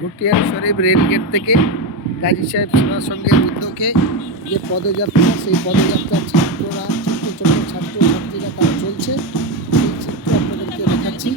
ঘুটিয়ারি শরীফ rail gate থেকে গাজী সাহেব সেবা সংঘের উদ্যোগে যে পদযাত্রা, সেই পদযাত্রার ছাত্ররা, ছোট্ট ছোট্ট ছাত্রছাত্রীরা তারা চলছে, সেই চিত্র আপনাদেরকে দেখাচ্ছি।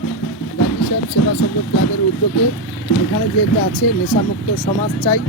গাজী সাহেব সেবা সংঘ ক্লাবের উদ্যোগে এখানে যেটা আছে, নেশামুক্ত সমাজ চাই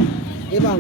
এবং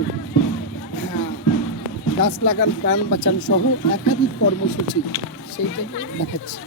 গাছ লাগান প্রাণ বাঁচান সহ একাধিক কর্মসূচি, সেইটাকে দেখাচ্ছি।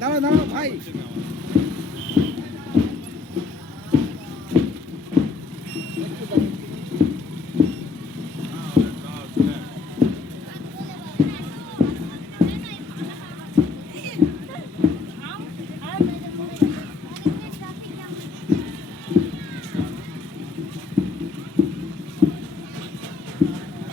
দাঁড়াও ভাই,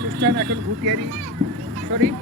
অনুষ্ঠান এখন ঘুটিয়ারি শরীফ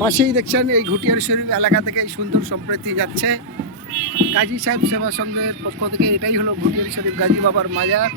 পাশেই দেখছেন। এই ঘুটিয়ারি শরীফ এলাকা থেকে এই সুন্দর সম্প্রীতি যাচ্ছে। গাজী সাহেব সেবা সংঘের পক্ষ থেকে এটাই হলো ঘুটিয়ারি শরীফ গাজী বাবার মাজার,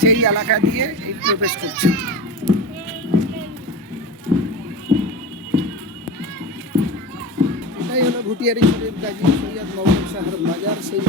সেই এলাকা দিয়ে এই প্রবেশ করছে। এটাই হলো ঘুটিয়ারি শরীফ গাজী সৈয়দ মওলানা শাহর মাজার, সেই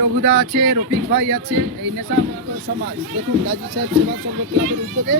রঘুদা আছে, রফিক ভাই আছে, এই নেশামুক্ত সমাজ। দেখুন গাজী সাহেব সেবা সংঘ ক্লাবের উদ্যোগে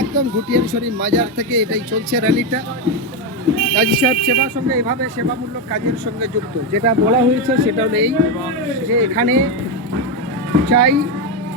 একদম ঘুটিয়ারি শরীফ মাজার থেকে এটাই চলছে র্যালিটা। গাজী সাহেব সেবা সংঘে এভাবে সেবামূলক কাজের সঙ্গে যুক্ত। যেটা বলা হয়েছে সেটা হলো এই যে এখানে চাই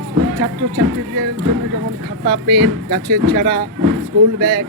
স্কুল ছাত্রছাত্রীদের জন্য যেমন খাতা, পেন, গাছের চারা, স্কুল ব্যাগ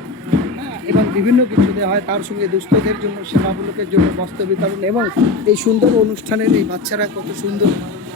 এবং বিভিন্ন কিছু দেওয়া হয়, তার সঙ্গে দুস্থদের জন্য, সেবামূলকের জন্য বস্ত্র বিতরণ। এবং এই সুন্দর অনুষ্ঠানের এই বাচ্চারা কত সুন্দর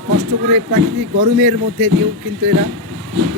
কষ্ট করে প্রাকৃতিক গরমের মধ্যে দিয়েও কিন্তু এরা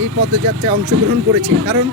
এই পদযাত্রায় অংশগ্রহণ করেছে। কারণ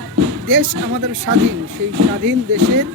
দেশ আমাদের স্বাধীন, সেই স্বাধীন দেশের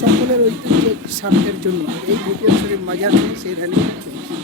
সকলের ঐতিহ্যের স্বার্থের জন্য এই ঘুটিয়ারি শরীফ মাজার থেকে সেই র্যালি চলছে।